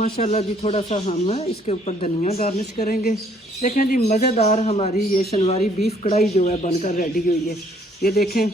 माशाल्लाह जी, थोड़ा सा हम इसके ऊपर धनिया गार्निश करेंगे। देखें जी, मज़ेदार हमारी ये शनवारी बीफ कढ़ाई जो है बनकर रेडी हुई है। ये देखें,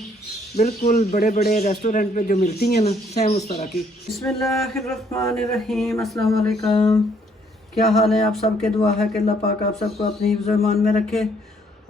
बिल्कुल बड़े बड़े रेस्टोरेंट पे जो मिलती हैं ना, सेम उस तरह की। बिस्मिल्लाहिर्रहमानिर्रहीम, अस्सलाम वालेकुम। क्या हाल है आप सबके? दुआ है कि अल्लाह पाक आप सबको अपनी हिफ्ज़-ओ-ईमान में रखे।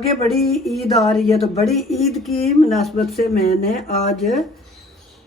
आगे बड़ी ईद आ रही है, तो बड़ी ईद की मुनासबत से मैंने आज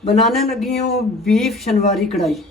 बनाने लगी हूँ बीफ शनवारी कढ़ाई।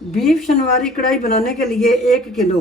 बीफ शनवारी कढ़ाई बनाने के लिए 1 किलो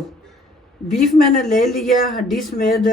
बीफ मैंने ले लिया हड्डी समेत,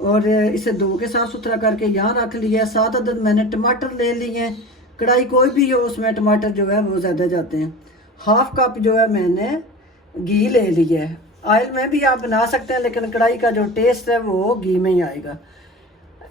और इसे धो के साफ़ सुथरा करके यहाँ रख लिया। 7 अदद मैंने टमाटर ले लिए। कढ़ाई कोई भी हो, उसमें टमाटर जो है वो ज़्यादा जाते हैं। 1/2 कप जो है मैंने घी ले लिया है। ऑयल में भी आप बना सकते हैं, लेकिन कढ़ाई का जो टेस्ट है वो घी में ही आएगा।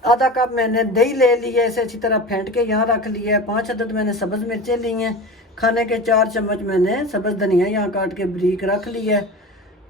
आधा कप मैंने दही ले लिया, इसे अच्छी तरह फेंट के यहाँ रख लिया है। 5 अदद मैंने सब्ज़ मिर्चें ली हैं। खाने के 4 चम्मच मैंने सब्ज़ धनिया यहाँ काट के बारीक रख लिया है।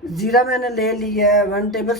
ज़ीरा मैंने ले लिया है 1 टेबल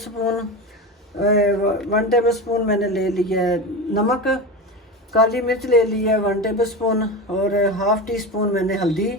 स्पून मैंने ले लिया है नमक। काली मिर्च ले लिया है 1 टेबल स्पून, और 1/2 टी स्पून मैंने हल्दी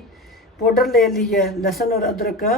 पाउडर ले लिया है। लहसुन और अदरक का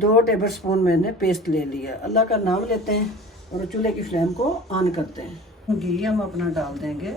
2 टेबल स्पून मैंने पेस्ट ले लिया। अल्लाह का नाम लेते हैं और चूल्हे की फ्लेम को ऑन करते हैं। घी हम अपना डाल देंगे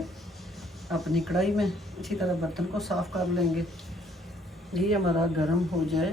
अपनी कढ़ाई में। अच्छी तरह बर्तन को साफ़ कर लेंगे। घी हमारा गर्म हो जाए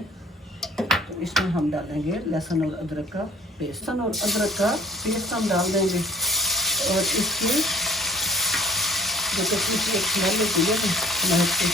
तो इसमें हम डालेंगे लहसुन और अदरक का पेस्ट। लहसुन और अदरक का पेस्ट हम डाल देंगे, और इसकी जो कच्ची सी एक स्मेल होती है ना, महक की,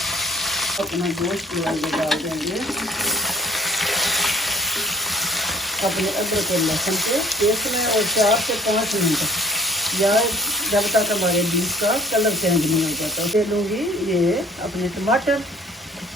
अपना गोश्त जो है डाल देंगे अपने अदरक और लहसुन के पेस्ट में, और 4 से 5 मिनट या जब तक हमारे बीफ का कलर चेंज नहीं हो जाता। ले लूँगी ये अपने टमाटर।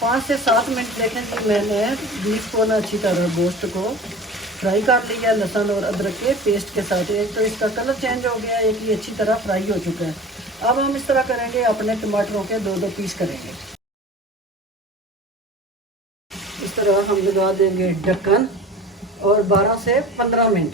5 से 7 मिनट देखें कि मैंने बीफ को ना अच्छी तरह गोश्त को फ्राई कर लिया लहसुन और अदरक के पेस्ट के साथ। एक तो इसका कलर चेंज हो गया, एक ये अच्छी तरह फ्राई हो चुका है। अब हम इस तरह करेंगे, अपने टमाटरों के 2-2 पीस करेंगे। इस तरह हम लगा देंगे ढक्कन, और 12 से 15 मिनट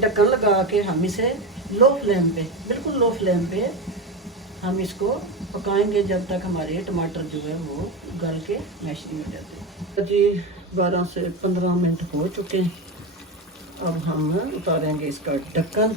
ढक्कन लगा के हम इसे लो फ्लेम पे, बिल्कुल लो फ्लेम पे हम इसको पकाएंगे जब तक हमारे टमाटर जो है वो गल के मैश नहीं हो जाते। जी 12 से 15 मिनट हो चुके हैं। अब हम उतारेंगे इसका ढक्कन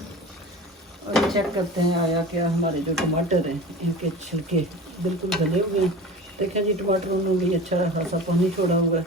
और चेक करते हैं आया क्या हमारे जो टमाटर हैं इनके छिलके बिल्कुल गले हुए हैं। देखें जी, टमाटरों में भी अच्छा खासा पानी छोड़ा हुआ है।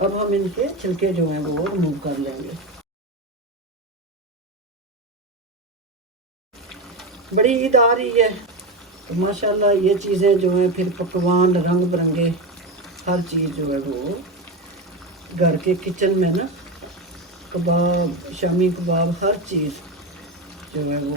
अब हम इनके छिलके जो हैं वो रिमूव कर लेंगे। बड़ी ईद आ रही है, तो माशाल्लाह ये चीज़ें जो हैं, फिर पकवान रंग बिरंगे, हर चीज़ जो है वो घर के किचन में ना, कबाब, शामी कबाब, हर चीज़ जो है वो।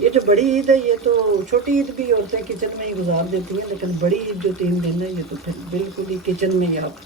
ये जो बड़ी ईद है, ये तो छोटी ईद भी औरतें किचन में ही गुजार देती हैं, लेकिन बड़ी ईद जो 3 दिन है, ये तो फिर बिल्कुल ही किचन में ही आप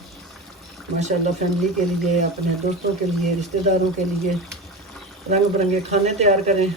माशाल्लाह फैमिली के लिए, अपने दोस्तों के लिए, रिश्तेदारों के लिए रंग बिरंगे खाने तैयार करें।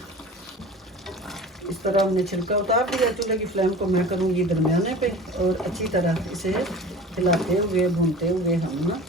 इस तरह हमने छिलका उतार दिया। चूल्हे की फ्लेम को मैं करूँगी दरमियाने पे, और अच्छी तरह इसे हिलाते हुए भूनते हुए हम ना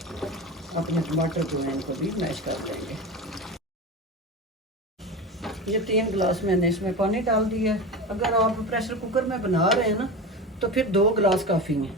अपने टमाटर जो हैं इनको भी मैश कर देंगे। ये 3 गिलास मैंने इसमें पानी डाल दिया है। अगर आप प्रेशर कुकर में बना रहे हैं ना, तो फिर 2 गिलास काफ़ी हैं।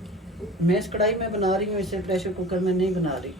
मैं इस कढ़ाई में बना रही हूँ, इसे प्रेशर कुकर में नहीं बना रही।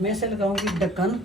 मैं इसे लगाऊंगी ढक्कन,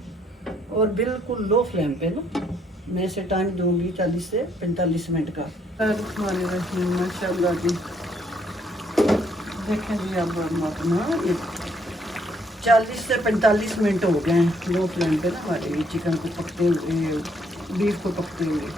और बिल्कुल लो फ्लेम पे ना मैं इसे टाइम दूंगी 40 से 45 मिनट का। माशाल्लाह जी, देखें जी, अब हम अपना 40 से 45 मिनट हो गए हैं लो फ्लेम पे ना हमारे चिकन को पकते हुए, बीफ को पकते हुए।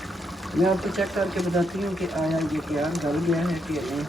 मैं आपको चेक करके बताती हूँ कि आया ये क्या गल गया है कि नहीं।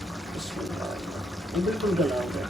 ये बिल्कुल गला हो गया।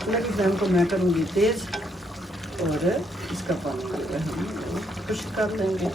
चूल्हे की फ्लेम को मैं करूँगी तेज़, और इसका पानी जो है हम खुश्क कर लेंगे।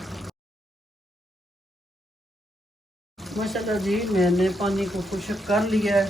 माशाल्लाह जी, मैंने पानी को खुश्क कर लिया है।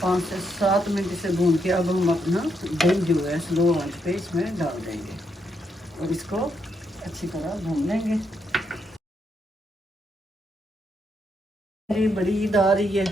5 से 7 मिनट इसे भून के अब हम अपना दही जो है स्लो आंच पे इसमें डाल देंगे, और इसको अच्छी तरह भून लेंगे। ये बड़ी ईद आ रही है,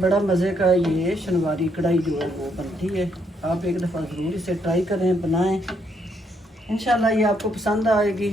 बड़ा मज़े का ये शनवारी कढ़ाई जो है वो बनती है। आप एक दफ़ा ज़रूर इसे ट्राई करें, बनाएं। इंशाल्लाह ये आपको पसंद आएगी।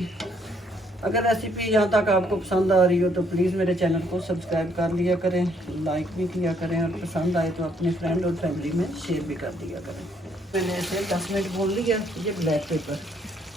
अगर रेसिपी यहाँ तक आपको पसंद आ रही हो तो प्लीज़ मेरे चैनल को सब्सक्राइब कर लिया करें, लाइक भी किया करें, और पसंद आए तो अपने फ्रेंड और फैमिली में शेयर भी कर दिया करें। मैंने इसे 10 मिनट भून लिया। ये ब्लैक पेपर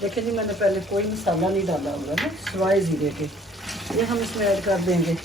देखिए जी, मैंने पहले कोई मसाला नहीं डाला हुआ है, सिवाय ज़ीरे के। ये हम इसमें ऐड कर देंगे।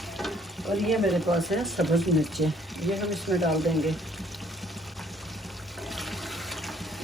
और ये मेरे पास है सब्ज़ मिर्चें, ये हम इसमें डाल देंगे।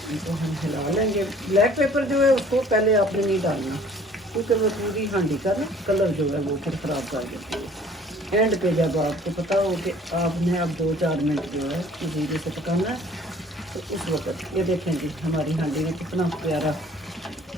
इनको हम हिला लेंगे। ब्लैक पेपर जो है उसको पहले आपने नहीं डालना, क्योंकि वो पूरी हांडी का ना कलर जो है वो फिर ख़राब कर देती है। एंड पे जब आपको पता हो कि आपने अब 2-4 मिनट जो है ज़ीरे से पकाना है, तो उस वक्त ये देखें जी हमारी हांडी में कितना प्यारा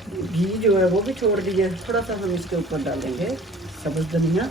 घी जो है वो भी छोड़ दिया। थोड़ा सा हम इसके ऊपर डालेंगे सब्ज़ धनिया।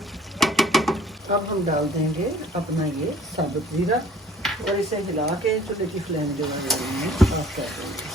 अब हम डाल देंगे अपना ये साबुत ज़ीरा, और इसे हिला के चूल्हे की फ्लेम जो है ऑफ कर देंगे।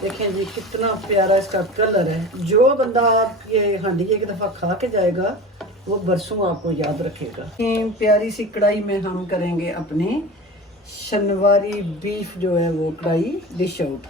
देखें जी कितना प्यारा इसका कलर है। जो बंदा आप ये हांडी एक दफ़ा खा के जाएगा वो बरसों आपको याद रखेगा। प्यारी सी कढ़ाई में हम करेंगे अपनी शनवारी बीफ जो है वो कढ़ाई डिश आउट।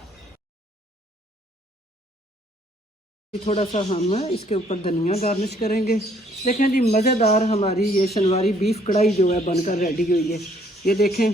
थोड़ा सा हम इसके ऊपर धनिया गार्निश करेंगे। देखें जी मज़ेदार हमारी ये शनवारी बीफ कढ़ाई जो है बनकर रेडी हुई है। ये देखें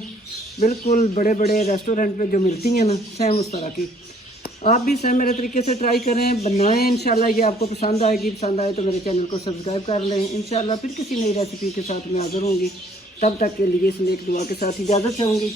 बिल्कुल बड़े बड़े रेस्टोरेंट पे जो मिलती हैं ना, सेम उस तरह की। आप भी सेम मेरे तरीके से ट्राई करें, बनाएं। इंशाल्लाह ये आपको पसंद आएगी। पसंद आए तो मेरे चैनल को सब्सक्राइब कर लें। इंशाल्लाह फिर किसी नई रेसिपी के साथ मैं हाज़िर होंगी। तब तक के लिए इसमें एक दुआ के साथ इजाज़त चाहूँगी।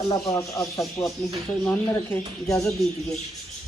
अल्लाह पाक आप सबको अपनी हिफ्ज़-ए-ईमान में रखे। इजाज़त दीजिए।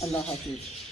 अल्लाह हाफ़िज़।